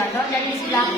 moderator, dan di sebelah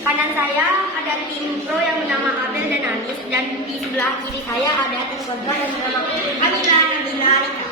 kanan saya ada tim pro yang bernama Abel dan Anis, dan di sebelah kiri saya ada tim kontra yang bernama Kamila, Nabila, Rika.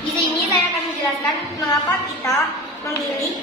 Di sini saya akan menjelaskan mengapa kita memilih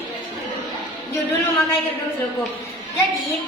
judul memakai kerudung selukuk. Jadi,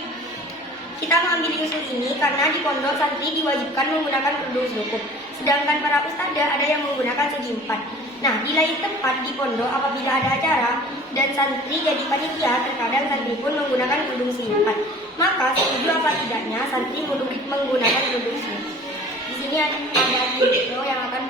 kita mengambil usul ini karena di pondok santri diwajibkan menggunakan kerudung selukuk, sedangkan para ustadzah ada yang menggunakan segi empat. Nah, di lain tempat di pondok apabila ada acara dan santri jadi panitia, terkadang santri pun menggunakan kerudung segi empat. Maka setuju apa tidaknya santri menggunakan kerudung selukuk? Di sini ada video yang akan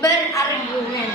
berargumen.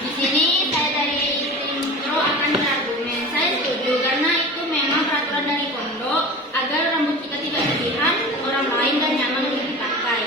Di sini saya dari tim pro akan berargumen. Saya setuju karena itu memang peraturan dari pondok agar rambut kita tidak terlihat orang lain dan nyaman untuk dipakai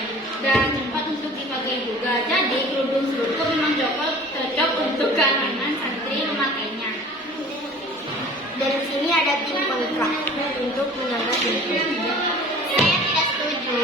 dan cepat untuk dipakai juga. Jadi kerudung selukuk memang cocok untuk kalangan santri memakainya. Dan di sini ada tim kontra untuk menyangga ini. Saya tidak setuju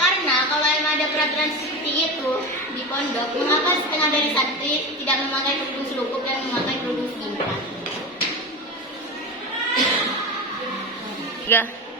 karena kalau emang ada peraturan seperti itu di pondok, mengapa setengah dari santri tidak memakai kerudung selukuk dan memakai kerudung singkat?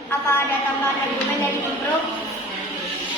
Apa ada tambahan argumen dari tim pro?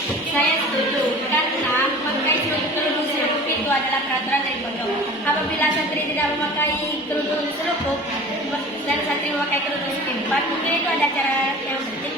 Saya setuju karena memakai kerudung selukuk itu adalah peraturan dari pondok. Apabila santri tidak memakai kerudung selukuk dan santri memakai kerudung singkat, mungkin itu ada acara yang penting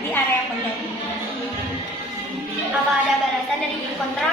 di area pondok. Apa ada balasan dari tim kontra?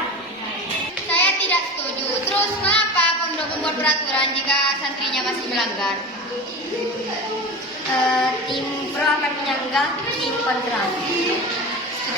Saya tidak setuju. Terus mengapa pondok membuat peraturan jika santrinya masih melanggar? Tim pro akan menyanggah tim kontra.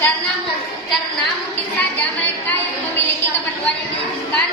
Karena mungkin saja mereka yang memiliki keperluan yang diinginkan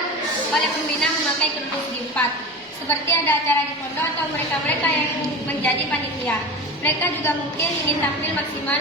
oleh pembina memakai kerudung segi empat. Seperti ada acara di pondok atau mereka-mereka yang menjadi panitia. Mereka juga mungkin ingin tampil maksimal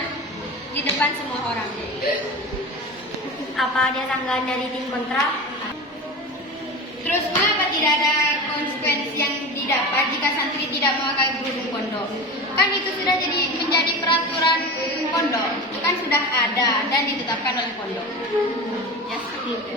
di depan semua orang. Apa ada sanggahan dari tim kontra? Terus mengapa tidak ada konsekuensi yang didapat jika santri tidak memakai kerudung pondok? Kan itu sudah menjadi peraturan pondok, itu kan sudah ada dan ditetapkan oleh pondok. Ya,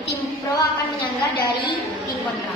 tim pro akan menyanggah dari tim kontra.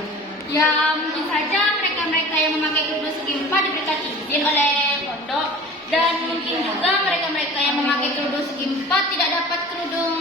Ya mungkin saja mereka-mereka yang memakai kerudung segi empat diberikan izin oleh pondok, dan mungkin juga mereka-mereka yang memakai kerudung segi empat tidak dapat kerudung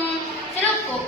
selukuk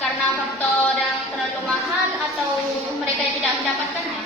karena faktor yang terlalu mahal atau mereka yang tidak mendapatkannya.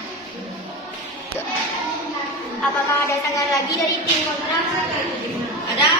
Apakah ada sanggahan lagi dari tim kontra? Ada?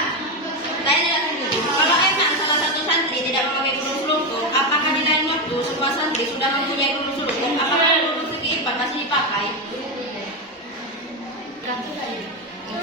Saya tidak setuju. Kalau emang salah satu santri tidak memakai kerudung selukuk, apakah di lain waktu semua santri sudah mempunyai kerudung selukuk? Apakah kerudung segi empat masih dipakai?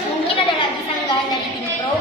Mungkin ada lagi sanggahan dari tim pro.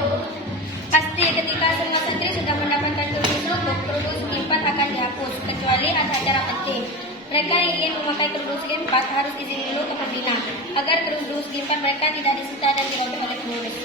Pasti ketika semua santri sudah mendapatkan kerudung selukuk, kerudung segi empat akan dihapus, kecuali ada acara penting. Mereka yang ingin memakai kerudung segi empat harus izin dulu ke pembina, agar kerudung segi empat mereka tidak disita dan dirobek oleh pengurus.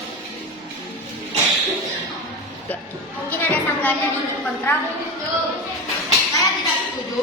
Mungkin ada sanggahan dari tim kontra. Saya tidak setuju.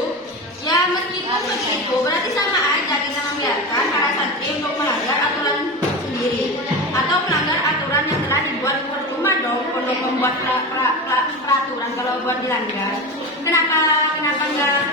Ya meskipun begitu, berarti sama aja kita membiarkan para santri untuk melanggar aturan sendiri atau melanggar aturan yang telah dibuat. Percuma dong untuk membuat peraturan kalau buat dilanggar. Kenapa nggak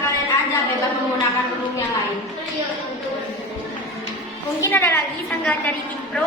kalian aja bebas menggunakan kerudung yang lain? Mungkin ada lagi sanggahan dari tim pro.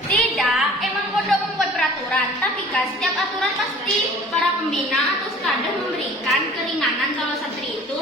Tidak, emang pondok membuat peraturan, tapi kan setiap aturan pasti para pembina atau sekadar memberikan keringanan kalau santri itu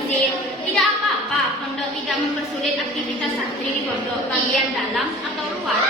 izin. Tidak apa-apa, pondok tidak mempersulit aktivitas santri di pondok, bagian dalam atau luar.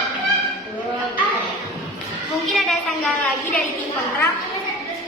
Mungkin ada sanggahan lagi dari tim kontra.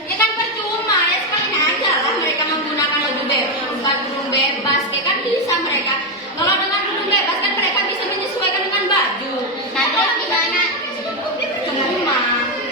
Ya kan percuma, ya sekalian aja lah mereka menggunakan kerudung bebas, ya kan bisa mereka. Kalau dengan kerudung bebas kan mereka bisa menyesuaikan dengan baju. Nah terus gimana?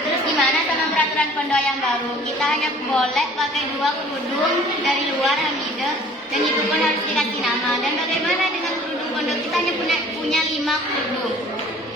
Terus gimana sama peraturan pondok yang baru? Kita hanya boleh pakai 2 kerudung dari luar hamidah, dan itu pun harus dikasih nama. Dan bagaimana dengan kerudung pondok? Kita hanya punya 5 kerudung.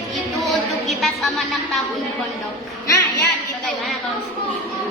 Itu untuk kita selama 6 tahun di pondok. Nah ya, bagaimana kalau seperti itu?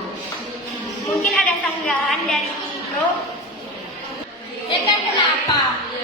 Mungkin ada sanggahan dari tim pro. Ya kan kenapa?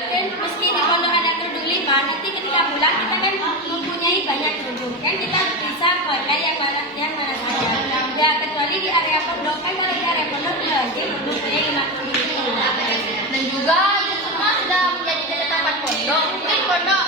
Kan meski di pondok ada kerudung 5, nanti ketika pulang kita kan mempunyai banyak kerudung. Kan kita bisa pakai yang mana saja. Ya kecuali di area pondok, kan kalau di area pondok wajib mempunyai 5 kerudung. Dan juga itu semua sudah menjadi ketetapan pondok. Mungkin pondok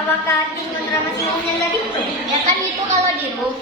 Apakah tim kontra masih menyangga Dimpro? Ya kan itu kalau di room.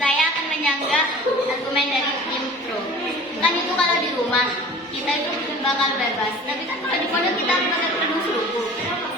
Saya akan menyanggah argumen dari tim pro. Kan itu kalau di rumah kita itu bakal bebas. Tapi kan kalau di pondok kita bakal penuh suku.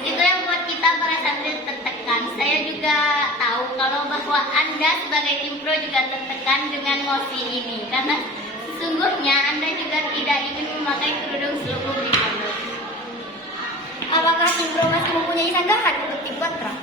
Itu yang buat kita para santri tertekan. Saya juga tahu kalau bahwa Anda sebagai tim pro juga tertekan dengan mosi ini. Karena sesungguhnya Anda juga tidak ingin memakai kerudung selubung di pondok. Apakah tim pro masih mempunyai sanggahan untuk tim kontra?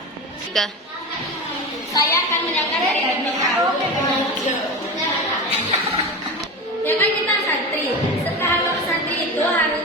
Saya akan menyanggah dari argumen pro. Ya kan kita santri. Setelah santri itu harus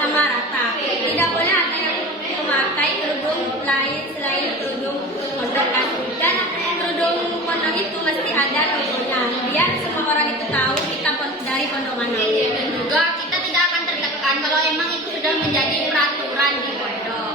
sama rata. Tidak boleh ada yang memakai kerudung lain selain kerudung pondok kan. Dan kerudung pondok itu mesti ada logonya. Biar semua orang itu tahu kita dari pondok mana. Dan juga kita tidak akan tertekan kalau emang itu sudah menjadi peraturan di pondok.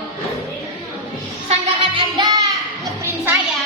Sanggahan Anda ngeprint saya.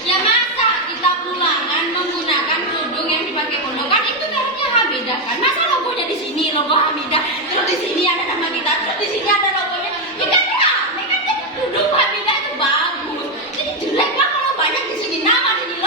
Ya masa kita pulangan menggunakan kerudung yang dipakai pondok kan itu namanya Hamidah kan. Masa logonya di sini logo Hamidah, terus di sini ada nama kita, terus di sini ada logonya. Ya kan rame kan jadi kerudung Hamidah itu bagus. Jadi jelek lah kalau banyak di sini nama, di sini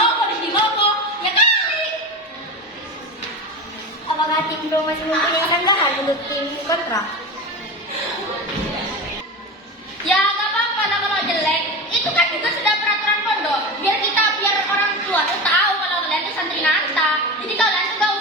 logo. Ya kali. Apakah tim pro masih mempunyai sanggahan untuk tim kontra? Ya nggak apa-apa lah kalau jelek. Itu kan juga sudah peraturan pondok. Biar orang tua tuh tahu kalau kalian tuh santri nata. Jadi kalian tuh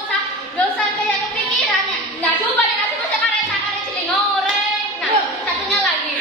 gak usah kayak kepikirannya. Nah coba deh nasi gue sekarang ciling goreng. Nah satunya lagi.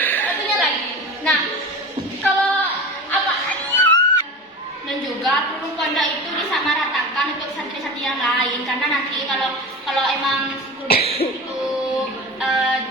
Nah kalau apa? Dan juga kerudung pondok itu disamaratakan untuk santri-santri yang lain karena nanti kalau emang itu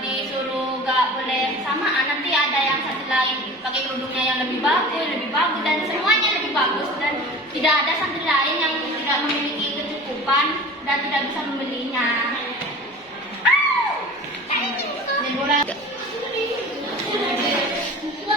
disuruh gak boleh samaan, nanti ada yang satu lain pakai kerudungnya yang lebih bagus dan semuanya lebih bagus dan tidak ada santri lain yang tidak memiliki kecukupan dan tidak bisa membelinya.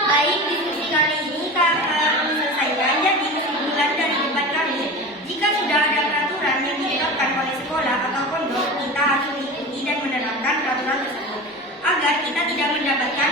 Baik, diskusi kali ini kami selesaikan. Jadi kesimpulan dari debat kami, jika sudah ada peraturan yang ditetapkan oleh sekolah atau pondok, kita harus mengikuti dan menerapkan peraturan tersebut agar kita tidak mendapatkan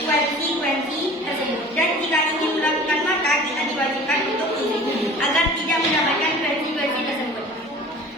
konsekuensi tersebut. Dan jika ingin melakukan maka kita diwajibkan untuk izin agar tidak mendapatkan konsekuensi tersebut.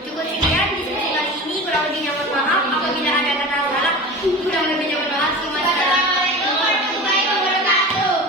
Cukup sekian diskusi kali ini. Kurang lebihnya mohon maaf apabila ada kata salah. Kurang lebihnya mohon maaf. Assalamualaikum warahmatullahi wabarakatuh.